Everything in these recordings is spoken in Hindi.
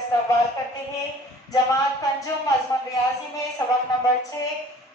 इस्तकबाल करते हैं। जमात पंजुम मज़मून रियाजी में सबक नंबर 6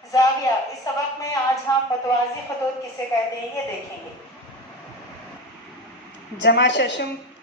ज़ाविया। इस सबक में आज हम मुतवाज़ी खतूत किसे कहते हैं ये देखेंगे।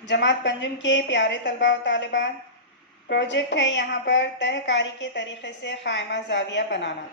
जमात पंजुम के प्यारे तलबा व तालिबात, प्रोजेक्ट है यहाँ पर तहकारी के तरीक़े से ख़ाइमा ज़ाविया बनाना।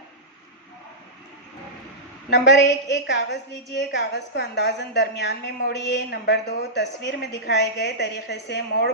नंबर 1, एक कागज़ लीजिए, कागज़ को अंदाज़न दरमियान में मोड़िए। नंबर 2, तस्वीर में दिखाए गए तरीक़े से मोड़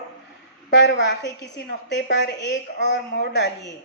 पर वाक़ई किसी नुक़्ते पर एक और मोड़ डालिए।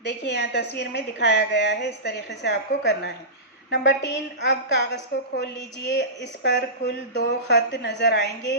देखिए यहाँ तस्वीर में दिखाया गया है, इस तरीक़े से आपको करना है। नंबर 3, अब कागज़ को खोल लीजिए। इस पर कुल 2 ख़त नज़र आएंगे।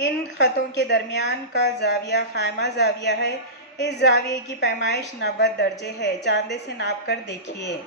इन ख़तों के दरमियान का ज़ाविया ख़ाइमा ज़ाविया है। इस ज़ाविये की पैमाइश 90 दर्जे है। चांदे से नाप कर देखिए।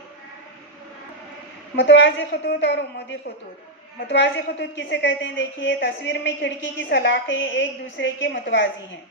मुतवाज़ी खतूत और उमूदी खतूत। मुतवाज़ी खतूत किसे कहते हैं? देखिए तस्वीर में खिड़की की सलाखें एक दूसरे के मुतवाज़ी हैं।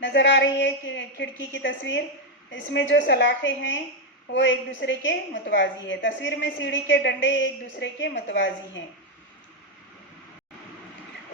नज़र आ रही है कि खिड़की की तस्वीर, इसमें जो सलाखें हैं वो एक दूसरे के मुतवाज़ी है। तस्वीर में सीढ़ी के डंडे एक दूसरे के मुतवाज़ी हैं।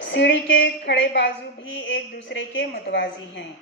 सीढ़ी के खड़े बाजू भी एक दूसरे के मुतवाज़ी हैं,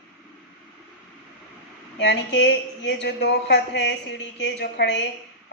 यानी कि ये जो 2 ख़त है सीढ़ी के, जो खड़े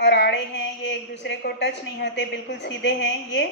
और आड़े हैं, ये एक दूसरे को टच नहीं होते, बिल्कुल सीधे हैं, ये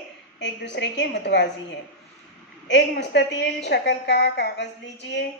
एक दूसरे के मुतवाज़ी है। एक मुस्ततील शक्ल का कागज़ लीजिए,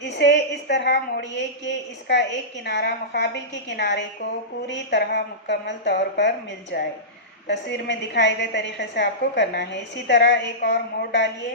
इसे इस तरह मोड़िए कि इसका एक किनारा मुकाबिल के किनारे को पूरी तरह मुकम्मल तौर पर मिल जाए। तस्वीर में दिखाए गए तरीक़े से आपको करना है। इसी तरह एक और मोड़ डालिए।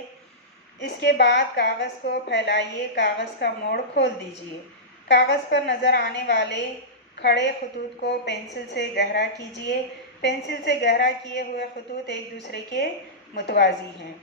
इसके बाद कागज़ को फैलाइए, कागज़ का मोड़ खोल दीजिए। कागज़ पर नज़र आने वाले खड़े खतूत को पेंसिल से गहरा कीजिए। पेंसिल से गहरा किए हुए खतूत एक दूसरे के मुतवाज़ी हैं।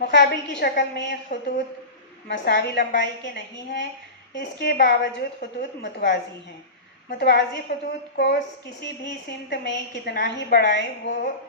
मुकाबिल की शक्ल में खतूत मसावी लंबाई के नहीं हैं, इसके बावजूद खतूत मुतवाज़ी हैं। मुतवाज़ी खतूत को किसी भी सिमत में कितना ही बढ़ाएं, वो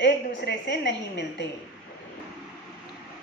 एक दूसरे से नहीं मिलते।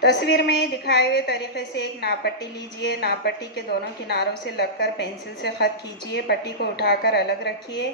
तस्वीर में दिखाए हुए तरीक़े से एक नाप पट्टी लीजिए। नाप पट्टी के दोनों किनारों से लगकर पेंसिल से ख़त कीजिए। पट्टी को उठाकर अलग रखिए।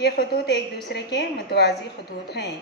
ये खतूत एक दूसरे के मुतवाज़ी खतूत हैं।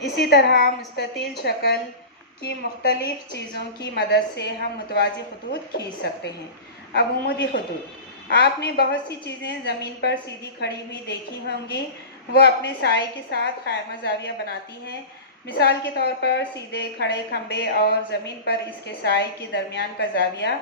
इसी तरह मुस्ततील शक्ल की मुख्तलिफ़ चीज़ों की मदद से हम मुतवाज़ी खतूत खींच सकते हैं। अब उमूदी खतूत। आपने बहुत सी चीज़ें ज़मीन पर सीधी खड़ी हुई देखी होंगी, वो अपने साए के साथ ख़ाइमा ज़ाविया बनाती हैं। मिसाल के तौर पर सीधे खड़े खंबे और ज़मीन पर इसके साए के दरमियान का ज़ाविया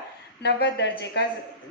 90 दर्जे का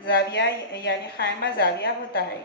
ज़ाविया यानी ख़ाइमा ज़ाविया होता है।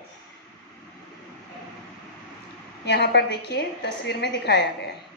यहाँ पर देखिए तस्वीर में दिखाया गया है।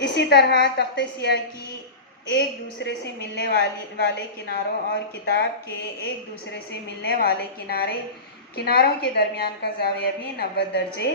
इसी तरह तख्ते सियाह की एक दूसरे से मिलने वाले किनारों और किताब के एक दूसरे से मिलने वाले किनारों के दरमियान का ज़ाविया भी 90 दर्जे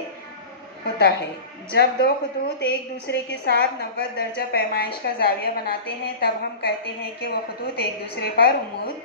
होता है। जब 2 खतूत एक दूसरे के साथ 90 दर्जा पैमाइश का ज़ाविया बनाते हैं, तब हम कहते हैं कि वो खतूत एक दूसरे पर उमूद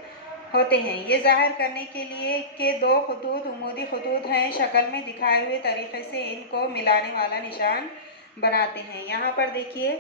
होते हैं। ये ज़ाहिर करने के लिए कि 2 खतूत उमूदी खतूत हैं, शक्ल में दिखाए हुए तरीक़े से इनको मिलाने वाला निशान बनाते हैं। यहाँ पर देखिए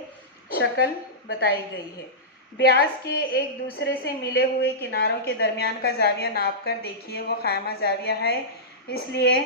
शक्ल बताई गई है। ब्यास के एक दूसरे से मिले हुए किनारों के दरमियान का ज़ाविया नाप कर देखिए, वो ख़ाइमा ज़ाविया है। इसलिए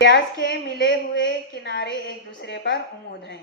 ब्यास के मिले हुए किनारे एक दूसरे पर उमूद हैं।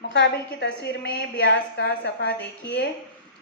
मुकाबिल की तस्वीर में ब्यास का सफ़ा देखिए।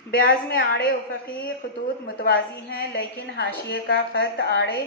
ब्यास में आड़े उफ़क़ी खतूत मुतवाज़ी हैं, लेकिन हाशिए का ख़त आड़े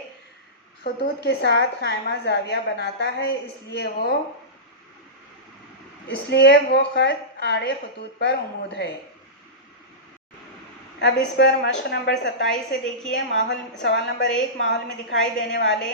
खतूत के साथ ख़ाइमा ज़ाविया बनाता है, इसलिए वो ख़त आड़े खतूत पर उमूद है। अब इस पर मश्क नंबर 27 से देखिए। सवाल नंबर 1, माहौल में दिखाई देने वाले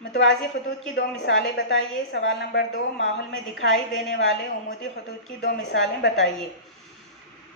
मुतवाज़ी खतूत की 2 मिसालें बताइए। सवाल नंबर 2, माहौल में दिखाई देने वाले उमूदी खतूत की 2 मिसालें बताइए।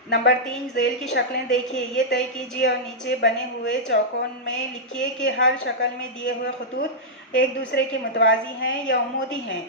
नंबर 3, ज़ेल की शक्लें देखिए, ये तय कीजिए और नीचे बने हुए चौकोन में लिखिए कि हर शक्ल में दिए हुए खतूत एक दूसरे के मुतवाज़ी हैं या उमूदी हैं।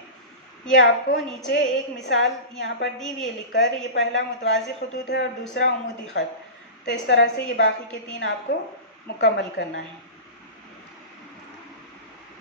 ये आपको नीचे एक मिसाल यहाँ पर दी हुई है लिखकर, ये पहला मुतवाज़ी खतूत है और दूसरा उमूदी ख़त। तो इस तरह से ये बाकी के 3 आपको मुकम्मल करना है।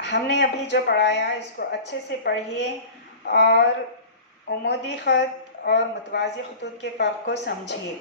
हमने अभी जो पढ़ाया इसको अच्छे से पढ़िए और उमूदी ख़त और मुतवाज़ी खतूत के फ़र्क को समझिए।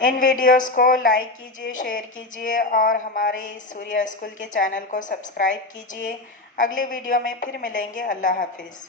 इन वीडियोस को लाइक कीजिए, शेयर कीजिए और हमारे सूर्या स्कूल के चैनल को सब्सक्राइब कीजिए। अगले वीडियो में फिर मिलेंगे। अल्लाह हाफिज़।